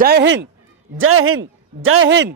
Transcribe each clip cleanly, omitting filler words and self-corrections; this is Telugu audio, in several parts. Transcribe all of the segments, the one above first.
జై హింద్, జై హింద్, జై హింద్.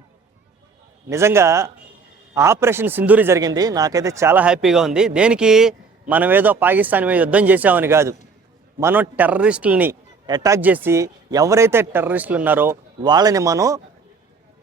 నిజంగా ఆపరేషన్ సింధూరి జరిగింది. నాకైతే చాలా హ్యాపీగా ఉంది. దేనికి? మనం ఏదో పాకిస్తాన్ మీద యుద్ధం చేసామని కాదు, మనం టెర్రరిస్టులని అటాక్ చేసి ఎవరైతే టెర్రరిస్టులు ఉన్నారో వాళ్ళని మనం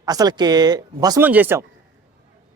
అసలుకి భస్మం చేసాం.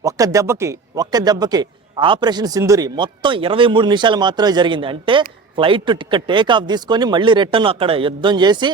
ఒక్క దెబ్బకి ఆపరేషన్ సింధూరి మొత్తం 23 నిమిషాలు మాత్రమే జరిగింది. అంటే ఫ్లైట్ టేక్ ఆఫ్ తీసుకొని మళ్ళీ రిటర్న్ అక్కడ యుద్ధం చేసి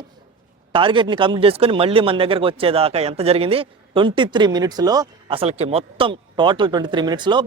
టార్గెట్ని కంప్లీట్ చేసుకొని మళ్ళీ మన దగ్గరకు వచ్చేదాకా ఎంత జరిగింది? 23 మినిట్స్లో అసలుకి మొత్తం టోటల్ 23 మినిట్స్లో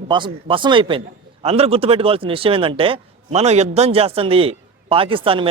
భస్మం అయిపోయింది. అందరూ గుర్తుపెట్టుకోవాల్సిన విషయం ఏంటంటే మనం యుద్ధం చేస్తుంది పాకిస్తాన్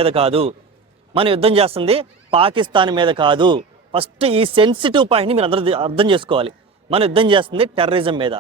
మీద కాదు, ఫస్ట్ ఈ సెన్సిటివ్ పాయింట్ని మీరు అందరూ అర్థం చేసుకోవాలి. మనం యుద్ధం చేస్తుంది టెర్రరిజం మీద.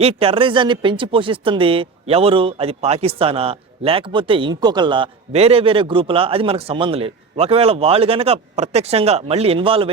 ఈ టెర్రరిజాన్ని పెంచి పోషిస్తుంది ఎవరు? అది పాకిస్తానా లేకపోతే ఇంకొకళ్ళ వేరే గ్రూపులా? అది మనకు సంబంధం లేదు. ఒకవేళ వాళ్ళు కనుక ప్రత్యక్షంగా మళ్ళీ ఇన్వాల్వ్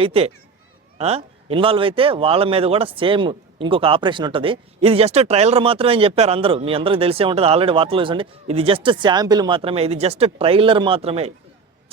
అయితే వాళ్ళ మీద కూడా సేమ్ ఇంకొక ఆపరేషన్ ఉంటుంది. ఇది జస్ట్ ట్రైలర్ మాత్రమే అని చెప్పారు అందరూ. మీ అందరికీ తెలిసే ఉంటుంది, ఆల్రెడీ వార్తలు చూసండి. ఇది జస్ట్ శాంపిల్ మాత్రమే, ఇది జస్ట్ ట్రైలర్ మాత్రమే,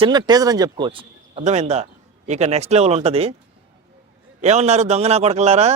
చిన్న టేజర్ అని చెప్పుకోవచ్చు. అర్థమైందా? ఇక నెక్స్ట్ లెవెల్ ఉంటుంది. ఏమన్నారు? దొంగ నా కొడకలారా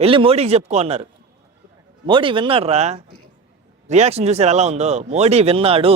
వెళ్ళి మోడీకి చెప్పుకో అన్నారు. మోడీ విన్నాడు రా. రియాక్షన్ చూసారు ఎలా ఉందో? మోడీ విన్నాడు.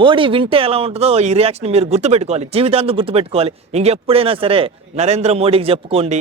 మోడీ వింటే ఎలా ఉంటుందో ఈ రియాక్షన్ మీరు గుర్తుపెట్టుకోవాలి, జీవితాంతం గుర్తుపెట్టుకోవాలి. ఇంకెప్పుడైనా సరే నరేంద్ర మోడీకి చెప్పుకోండి,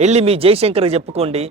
వెళ్ళి మీ జైశంకర్కి చెప్పుకోండి,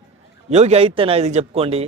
యోగి ఆదిత్యనాథ్కి చెప్పుకోండి.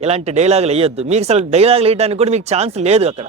ఇలాంటి డైలాగులు వేయొద్దు. మీకు అసలు డైలాగులు వేయడానికి కూడా మీకు ఛాన్స్ లేదు. అక్కడ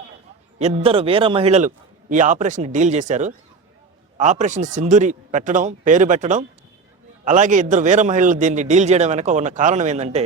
2 వీర మహిళలు ఈ ఆపరేషన్ డీల్ చేశారు. ఆపరేషన్ సింధూరి పేరు పెట్టడం, అలాగే 2 వీర మహిళలు దీన్ని డీల్ చేయడం వెనక ఉన్న కారణం ఏంటంటే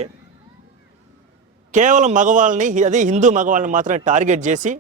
కేవలం మగవాళ్ళని, అది హిందూ మగవాళ్ళని మాత్రమే టార్గెట్ చేసి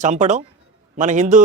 చంపడం. మన హిందూ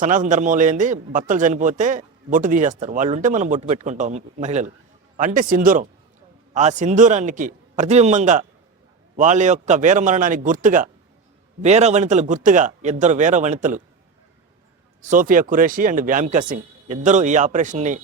సనాతన ధర్మంలో ఏంది, భర్తలు చనిపోతే బొట్టు తీసేస్తారు, వాళ్ళు ఉంటే మనం బొట్టు పెట్టుకుంటాం మహిళలు. అంటే సింధూరం. ఆ సింధూరానికి ప్రతిబింబంగా వాళ్ళ యొక్క వీరమరణానికి గుర్తుగా, వీర వనితలు గుర్తుగా 2 వీర వనితలు సోఫియా ఖురేషి అండ్ వ్యామికా సింగ్ ఇద్దరు ఈ ఆపరేషన్ని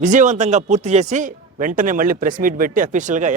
విజయవంతంగా పూర్తి చేసి వెంటనే మళ్ళీ ప్రెస్ మీట్ పెట్టి అఫీషియల్గా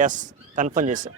కన్ఫర్మ్ చేశాం.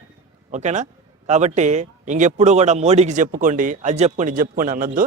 ఓకేనా? కాబట్టి ఇంకెప్పుడు కూడా మోడీకి చెప్పుకోండి, అది చెప్పుకోండి, ఇది చెప్పుకోండి అనొద్దు.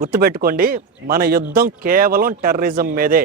గుర్తుపెట్టుకోండి, మన యుద్ధం కేవలం టెర్రరిజం మీదే.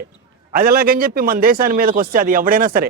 అది ఎలాగని చెప్పి మన దేశాన్ని మీదకి వస్తే, అది ఎవడైనా సరే,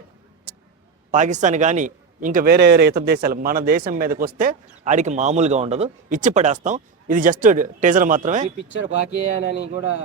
పాకిస్తాన్ కానీ ఇంకా వేరే ఇతర దేశాలు మన దేశం మీదకి వస్తే ఆడికి మామూలుగా ఉండదు, ఇచ్చి పడేస్తాం. ఇది జస్ట్ టీజర్ మాత్రమే. పిక్చర్ బాకీ అని కూడా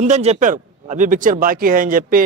ఉందని చెప్పారు. అభి పిక్చర్ బాకీ హై అని చెప్పి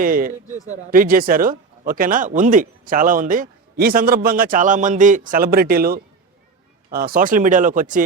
ట్వీట్ చేశారు. ఓకేనా? ఉంది, చాలా ఉంది. ఈ సందర్భంగా చాలామంది సెలబ్రిటీలు సోషల్ మీడియాలోకి వచ్చి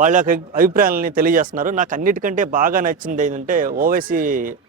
వాళ్ళ యొక్క అభిప్రాయాలని తెలియజేస్తున్నారు. నాకు అన్నిటికంటే బాగా నచ్చింది ఏంటంటే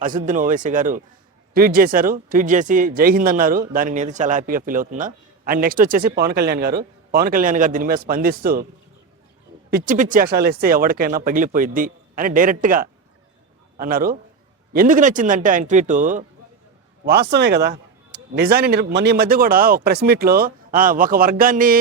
అసదుద్దీన్ ఓవైసీ గారు ట్వీట్ చేసి జై హింద్ అన్నారు. దానికి నేను చాలా హ్యాపీగా ఫీల్ అవుతున్నా. అండ్ నెక్స్ట్ వచ్చేసి పవన్ కళ్యాణ్ గారు దీని మీద స్పందిస్తూ పిచ్చి వేషాలు వేస్తే ఎవరికైనా పగిలిపోయిద్ది అని డైరెక్ట్గా అన్నారు. ఎందుకు నచ్చిందంటే ఆయన ట్వీటు వాస్తవమే కదా. నిజాన్ని మొన్న ఈ మధ్య కూడా ఒక ప్రెస్ మీట్లో ఒక వర్గాన్ని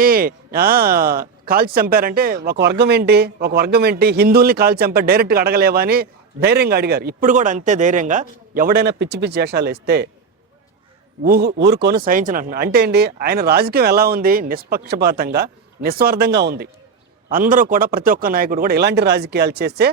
కాల్చి చంపారంటే ఒక వర్గం ఏంటి హిందువుల్ని కాల్చి చంపారు, డైరెక్ట్గా అడగలేవా అని ధైర్యంగా అడిగారు. ఇప్పుడు కూడా అంతే ధైర్యంగా ఎవడైనా పిచ్చి వేషాలు వేస్తే ఊరుకొని సహించిన అంటున్నారు. అంటే ఏంటి? ఆయన రాజకీయం ఎలా ఉంది? నిష్పక్షపాతంగా, నిస్వార్థంగా ఉంది. అందరూ కూడా, ప్రతి ఒక్క నాయకుడు కూడా ఇలాంటి రాజకీయాలు చేస్తే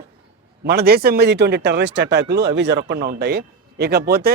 మన దేశం మీద ఇటువంటి టెర్రరిస్ట్ అటాకులు అవి జరగకుండా ఉంటాయి. ఇకపోతే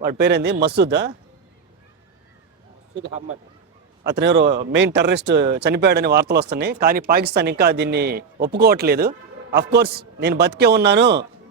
వాడి పేరేంది, మసూద్ అతను ఎవరు మెయిన్ టెర్రరిస్ట్ చనిపోయాడని వార్తలు వస్తున్నాయి. కానీ పాకిస్తాన్ ఇంకా దీన్ని ఒప్పుకోవట్లేదు. అఫ్కోర్స్ నేను బతికే ఉన్నాను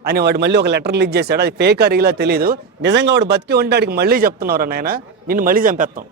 అని వాడు మళ్ళీ ఒక లెటర్ రిలీజ్ చేశాడు. అది ఫేక్ రీలా తెలియదు. నిజంగా వాడు బతికే ఉంటే వాడికి మళ్ళీ చెప్తున్నారు, నాయన నిన్ను మళ్ళీ చంపేస్తాం,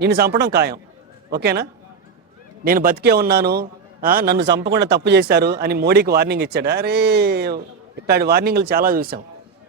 నిన్ను చంపడం ఖాయం. ఓకేనా? నేను బతికే ఉన్నాను, నన్ను చంపకుండా తప్పు చేశారు అని మోడీకి వార్నింగ్ ఇచ్చాడు. అరే, ఇట్లాంటి వార్నింగ్లు చాలా చూసాం.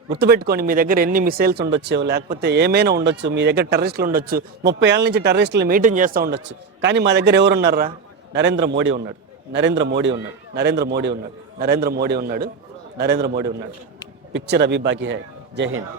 గుర్తుపెట్టుకోండి, మీ దగ్గర ఎన్ని మిసైల్స్ ఉండొచ్చు, లేకపోతే ఏమైనా ఉండొచ్చు, మీ దగ్గర టెర్రరిస్టులు ఉండొచ్చు, 30 ఏళ్ళ నుంచి టెర్రరిస్టులు మెయింటైన్ చేస్తూ ఉండొచ్చు. కానీ మా దగ్గర ఎవరున్నారా? నరేంద్ర మోడీ ఉన్నాడు. పిక్చర్ అభి బాకీ హై. జై హింద్.